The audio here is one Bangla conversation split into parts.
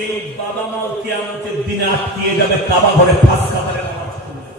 সেই বাবা মাও কিয়ামতের দিনে আটকিয়ে যাবে কাবা ঘরে পাঁচ কাতারে নামাজ পড়লে।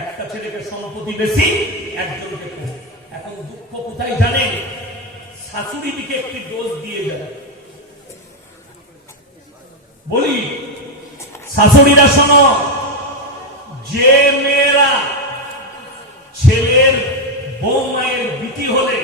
একটা ছেলেকে সম্পত্তি বেশি, একজনকে কম। এখন দুঃখ কোথায় জানেন? শাশুড়ি দিকে একটি দোষ দিয়ে যায়। বলি শাশুড়িরা শোনো, যে মেয়েরা ছেলের বউ মায়ের বিটি হলে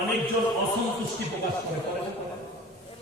অনেকজন অসন্তুষ্টি প্রকাশ করে,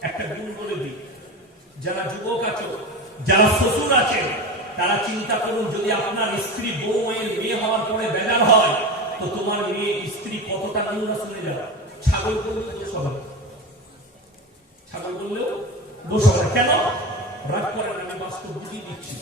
একটা গুণ বলে দিই, যারা যুবক আছে, যারা শ্বশুর আছে, তারা চিন্তা করুন, যদি আপনার স্ত্রী বউ মায়ের মেয়ে হওয়ার পরে বেজার হয়, তো তোমার মেয়ে স্ত্রী কতটা নোংরা শুনে যাবে। ছাগল বললেও দোষ হবে, ছাগল বললেও দোষ হবে। কেন রাগ করেন? আমি বাস্তব বুঝিয়ে দিচ্ছি।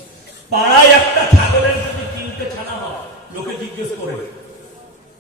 পাড়ায় একটা ছাগলের যদি 3টে ছানা হয়, লোকে জিজ্ঞেস করে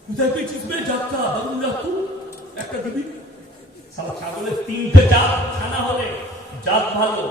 কোথায় পেয়েছিস বে যাত্রা, দারুণ যাত্রা একটা দিবি। সারা ছাগলের 3টে ছানা হলে জাত ভালো,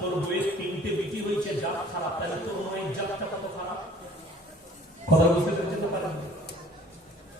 তোর বইয়ের 3টে বিটি হয়েছে জাত খারাপ, তাহলে তোর মায়ের জাতটা কত খারাপ। কথা বুঝতে পেরেতে পারেন?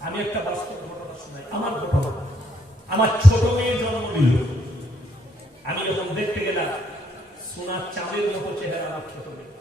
আমি একটা বাস্তব ঘটনা শোনাই। আমার ঘটনা, আমার ছোট মেয়ে জন্ম নিল। আমি যখন দেখতে গেলাম, সোনার চাঁদের মতো চেহারা আমার ছোট মেয়ে,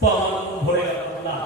তো আমার মন ভরে গেল, আল্লাহ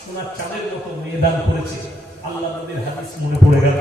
সোনার চাঁদের মতো মেয়ে দান করেছে। আল্লাহ নবীর হাদিস মনে পড়ে গেল,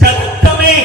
যার একটা মেয়ে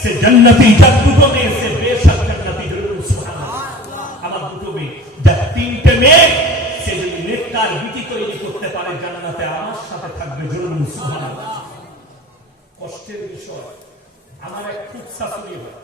সে জান্নাতি, যার দুটো মেয়ে সে বেশক জান্নাতি। আমার দুটো মেয়ে, যার 3টে মেয়ে, সে যদি নেককার বিটি তৈরি করতে পারে, জান্নাতে আমার সাথে থাকবে। জরুর সুবহানাল্লাহ। কষ্টের বিষয়, আমার এক খুব শাশুড়ি হয়,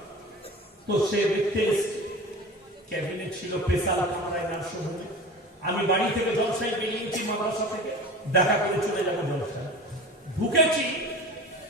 তো সে দেখতে ক্যাবিনেট ছিল, প্রেসার কামরায় নার্সিংহোমে। আমি বাড়ি থেকে জলসায় বেরিয়েছি, মাদ্রাসা থেকে দেখা করে চলে যাবো জলসায়। ঢুকেছি,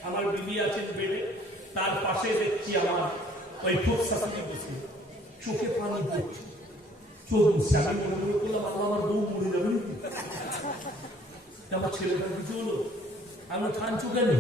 আমার বিবি আছেন বেডে, তার পাশে দেখছি আমার ওই খুব শাশুড়ি বসে, চোখে পানি পড়ছে, চোখ মুছছে। আমি মনে মনে করলাম, আমার বউ মরে যাবে নাকি। আমার ছেলেটা কিছু হলো, আমি কাঁদছো কেন?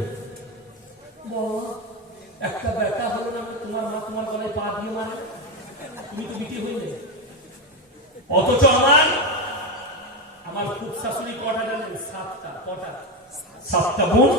বাবা একটা ব্যথা হলো না, তোমার মা তোমার গলায় পা দিয়ে মারে, তুমি তো বিটি হইলে। অথচ আমার খুব শাশুড়ি কটা জানেন? 7টা। কটা? 7টা বোন।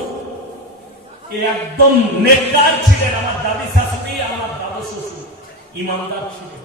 একদম নেককার ছিলেন। আমার দাদি শাশুড়ি, আমার দাদা শ্বশুর ইমানদার ছিলেন।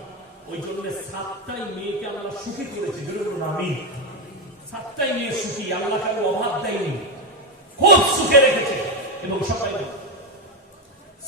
ওই জন্য 7টাই মেয়েকে আল্লাহ সুখী করেছে। বলুন আমিন। 7টাই মেয়ে সুখী, আল্লাহ কারো অভাব দেয়নি, খুব সুখে রেখেছে। এবং সবাই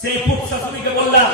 সেই খুব শাশুড়িকে বললাম,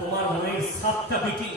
তোমার মনের 7টা বেটি,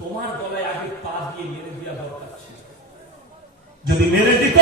তোমার গলায় আগে পা দিয়ে মেরে দেওয়া দরকার ছিল। যদি মেরে দিত,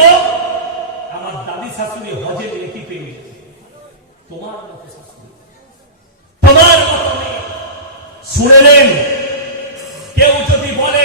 আমার দাদি শাশুড়ি হজে নেকি পেয়ে যেত। তোমার মতো শাশুড়ি, তোমার মতো মেয়ে। শুনেলেন? কেউ যদি বলে,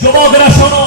যুবকরা শোনো,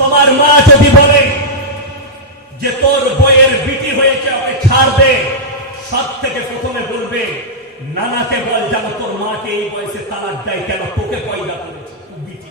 তোমার মা যদি বলে যে তোর বইয়ের বিটি হয়েছে, ওকে ছাড় দে, সব থেকে প্রথমে বলবে নানাকে বল, যেন তোর মাকে এই বয়সে তালাক দেয়। কেন? তোকে পয়দা করেছে, বিটি।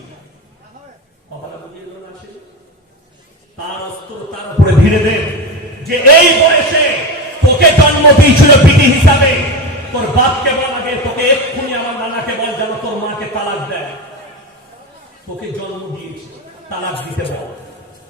কথাটা বুঝিয়ে দেন আসে? তার অস্ত্র তার উপরে ভিড়ে দেন যে এই বয়সে তোকে জন্ম দিয়েছিল বিটি হিসাবে, তোর বাপকে বল আগে, তোকে এক্ষুনি আমার নানাকে বল, যেন তোর মাকে তালাক দেয়। তোকে জন্ম দিয়েছে, তালাক দিতে বল।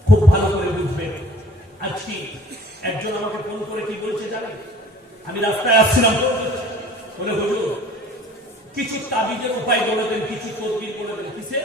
খুব ভালো করে বুঝবেন। আজকে একজন আমাকে ফোন করে কি বলছে জানেন? আমি রাস্তায় আসছিলাম, বলে হুজুর কিছু তাবিজের উপায় বলে দেন, কিছু তদবির বলে দেন। কিসে?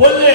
বললে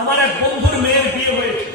আমার এক বন্ধুর মেয়ের বিয়ে হয়েছে,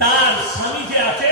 তার স্বামী যে আছে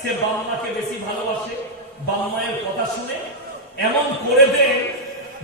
সে বাম্মাকে বেশি ভালোবাসে, বাম্মায়ের কথা শুনে এমন করে দে,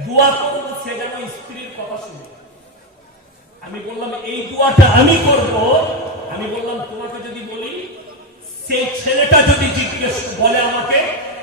দোয়া করুন সে যেন স্ত্রীর কথা শুনে। আমি বললাম এই দোয়াটা আমি করব। আমি বললাম তোমাকে যদি বলি, সেই ছেলেটা যদি জিজ্ঞেস বলে আমাকে,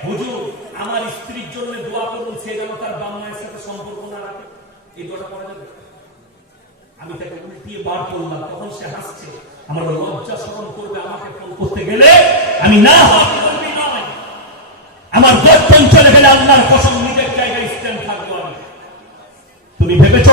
হুজুর আমার স্ত্রীর জন্য দোয়া করুন, সে যেন তার বাম্মায়ের সাথে সম্পর্ক না রাখে, এই দোয়াটা করা যাবে? আমি তাকে উল্টিয়ে বার করলাম, তখন সে হাসছে। আমার লজ্জা শরম করবে আমাকে ফোন করতে গেলে। আমি না হবি নয়, আমার গর্জন চলে গেলে আল্লাহর কসম নিজের জায়গায় স্ট্যান্ড থাকবো আমি। তুমি ভেবেছ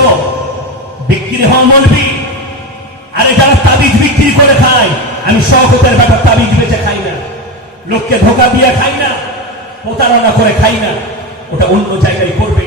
বিক্রি হওয়া মলবি? আরে যারা তাবিজ বিক্রি করে খায়, আমি শওকতের ব্যাপার তাবিজ বেচে খাই না, লোককে ধোকা দিয়ে খাই না, প্রতারণা করে খাই না, ওটা অন্য জায়গায় করবে।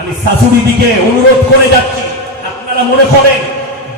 আমি শাশুড়ি দিকে অনুরোধ করে যাচ্ছি, আপনার আপনারা মনে করেন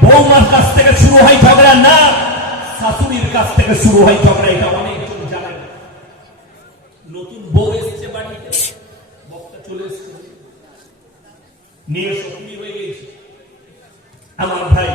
বৌমার কাছ থেকে শুরু হয় ঝগড়া, না, শাশুড়ির কাছ থেকে শুরু হয় ঝগড়া। এটা অনেকজন জানেন। নতুন বউ এসছে বাড়িতে, বক্তা চলে এসছে, নিয়ে সত্যি হয়ে গেছে। আমার ভাই,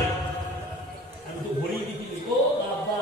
আমি তো ভরিয়ে দিচ্ছি, ও বাবা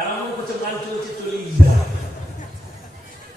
এমন করছে, মাল চলছে, চলেই যায়।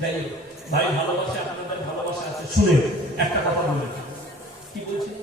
যাই হোক, ভাই ভালোবাসা, আপনাদের ভালোবাসা আছে। শুনে একটা কথা বলবেন, কি বলছেন?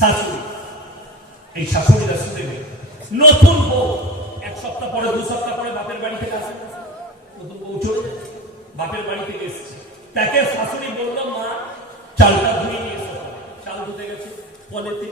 শাশুড়ি, এই শাশুড়িরা শুনে নতুন বউ এক সপ্তাহ পরে, 2 সপ্তাহ পরে বাপের বাড়ি থেকে আসে। নতুন বউ চলে বাপের বাড়ি থেকে এসছে, তাকে শাশুড়ি বললো, মা চালটা ধুয়ে নিয়ে এসো। চাল ধুতে গেছে কলেতে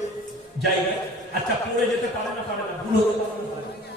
জায়গায়, আচ্ছা পড়ে যেতে পারে না, পারে না, ভুল হতে পারে না,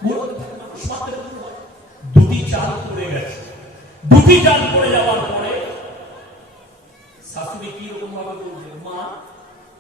ভুল হতে পারে না, সত্যি ভুল হয়। 2টি চাল পড়ে গেছে। 2টি চাল পড়ে যাওয়ার পরে শাশুড়ি কি রকম ভাবে বলছে, মা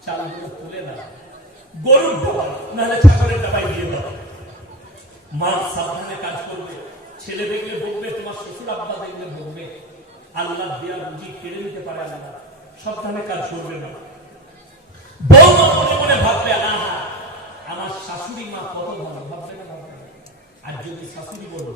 চালগুলো তুলে না, গরুর খাবার নাহলে ছাগলের দাবাই দিয়ে দাও। মা সাবধানে কাজ করবে, ছেলে দেখলে বলবে, তোমার শ্বশুর আব্বা দেখলে বলবে, আল্লাহ দেয়া রুজি কেড়ে নিতে পারে আল্লাহ, সাবধানে কাজ করবে না। বৌমা মনে মনে ভাববে, আহা আমার শাশুড়ি মা কত ভালো, ভাববে না, ভাববে না। আর যদি শাশুড়ি বলবে,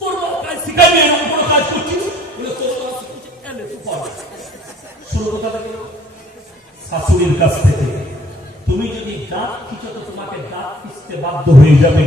তোর মা কাজ শিখাইনি, এমন কোনো কাজ করছিস, বলে তোর মা শিখেছে, এনে তুই কর। শুরু কথাটা কি? শাশুড়ির কাছ থেকে তুমি যদি দাঁত খিচো তো তোমাকে দাঁত খিচতে বাধ্য হয়ে যাবে।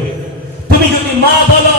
তুমি যদি মা বলো,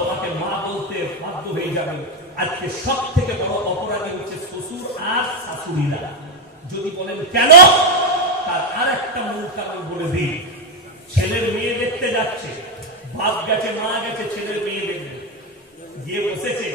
তোমাকে মা বলতে বাধ্য হয়ে যাবে। আজকে সব থেকে বড় অপরাধী হচ্ছে শ্বশুর আর শাশুড়িরা। যদি বলেন কেন, তার আর একটা মূল কারণ বলে দিই। ছেলের মেয়ে দেখতে যাচ্ছে, বাপ গেছে, মা গেছে, ছেলের মেয়ে দেখবে, গিয়ে বসেছে,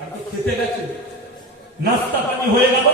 আর তো খেতে গেছে, নাস্তা পানি হয়ে গেল,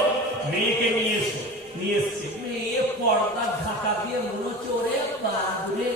মেয়েকে নিয়ে এসো, নিয়ে এসছে, মেয়ে পর্দা ঢাকা দিয়ে মনে চড়ে বাবরে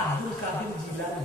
আব্দুল কাদের জিলানি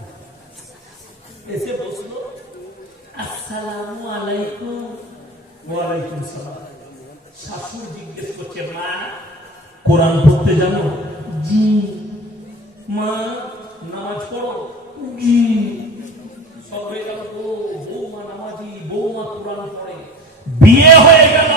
এসে বসলো, আসসালামু আলাইকুম। ওয়ালাইকুম সালাম। শাশুড়ি জিজ্ঞেস করছে, মা কোরআন পড়তে জানো? জি। মা নামাজ পড়ো? জি। সব হয়ে গেল, বৌমা নামাজি, বৌমা কোরআন পড়ে, বিয়ে হয়ে গেল।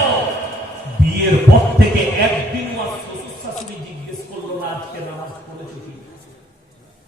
বিয়ের পর থেকে একদিন শ্বশুর শাশুড়ি জিজ্ঞেস করলো না, আজকে নামাজ পড়েছো কি,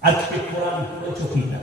আজকে কোরআন পড়েছো কিনা।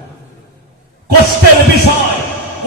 কষ্টের বিষয়।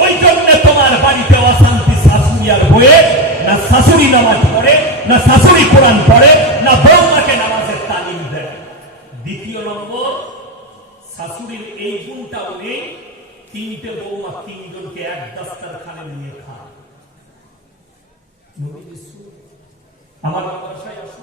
ওই জন্য তোমার বাড়িতে অশান্তি শাশুড়ি আর বউয়ের, না শাশুড়ি নামাজ পড়ে, না শাশুড়ি কোরআন পড়ে, না বৌমাকে নামাজের তালিম দেয়। দ্বিতীয় নম্বর, শাশুড়ির এই গুণটাও নেই, 3টে বৌমা 3 জনকে এক দাস্তারখানে নিয়ে খায়। আমার মাদ্রাসায় আসো,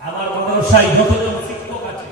আমার মাদ্রাসায় যতজন শিক্ষক আছে,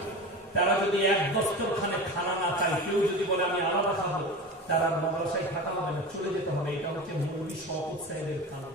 তারা যদি এক দস্তরখানে খানা না চায়, কেউ যদি বলে আমি আলাদা খাবো, তারা মাদ্রাসায় থাকা হবে না, চলে যেতে হবে। এটা হচ্ছে মৌলভী শওকত সাহেবের খানা,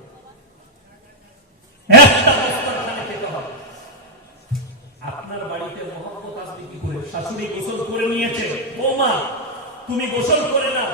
একটা দস্তরখানে খেতে হবে। আপনার বাড়িতে মহব্বত আসবে কি করে? শাশুড়ি গোসল করে নিয়েছে, বৌমা তুমি গোসল করে নাও,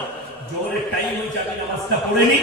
জোহরের টাইম হয়েছে, আমি নামাজটা পড়ে নি,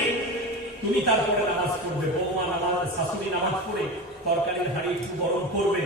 তুমি তারপরে নামাজ পড়বে। বৌমা নামাজ, শাশুড়ি নামাজ পড়ে তরকারির হাঁড়ি একটু গরম করবে,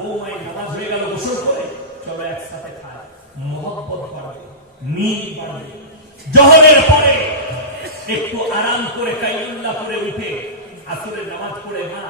বৌমায় নামাজ হয়ে গেল, গোসল করে চলো একসাথে খায়, মহব্বত বাড়বে, মিল বাড়বে। জোহরের পরে একটু আরাম করে কাইলুল্লাহ করে উঠে আসরের নামাজ পড়ে, মা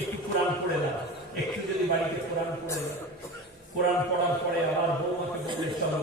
একটু কোরআন পড়ে দাও, একটু যদি বাড়িতে কোরআন পড়ে দাও। কোরআন পড়ার পরে আবার বৌমাকে বললে চলো,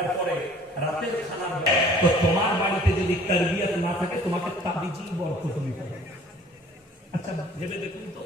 এরপরে রাতের খানার। তো তোমার বাড়িতে যদি তারবিয়াত না থাকে, তোমাকে তাবিজি বরকত দিতে হবে। আচ্ছা ভেবে দেখুন তো,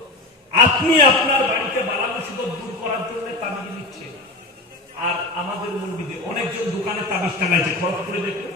আপনি আপনার বাড়িতে বালা মুসিবত দূর করার জন্য তাবিজ নিচ্ছেন, আর আমাদের মুরগিদের অনেকজন দোকানে তাবিজ টাঙাইছে, খরচ করে দেখুন।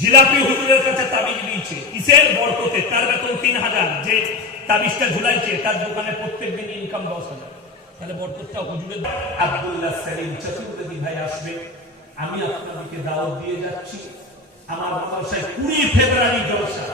জিলাপি হুজুরের কাছে তাবিজ নিয়েছে, কিসের বরকতে? তার বেতন 3000, যে তাবিজটা ঝুলাইছে তার দোকানে প্রত্যেক দিন ইনকাম 10,000। তাহলে বরকতটা হুজুরের। আব্দুল্লাহ সেলিম চতুর্বেদী ভাই আসবে, আমি আপনাদেরকে দাওয়াত দিয়ে যাচ্ছি। আমার মাদ্রাসায় 20 ফেব্রুয়ারি জলসা,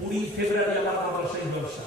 20 ফেব্রুয়ারি আমার মাদ্রাসায় জলসা।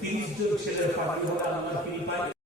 30 জন ছেলের পার্টি হবে, আল্লাহর কৃপায়।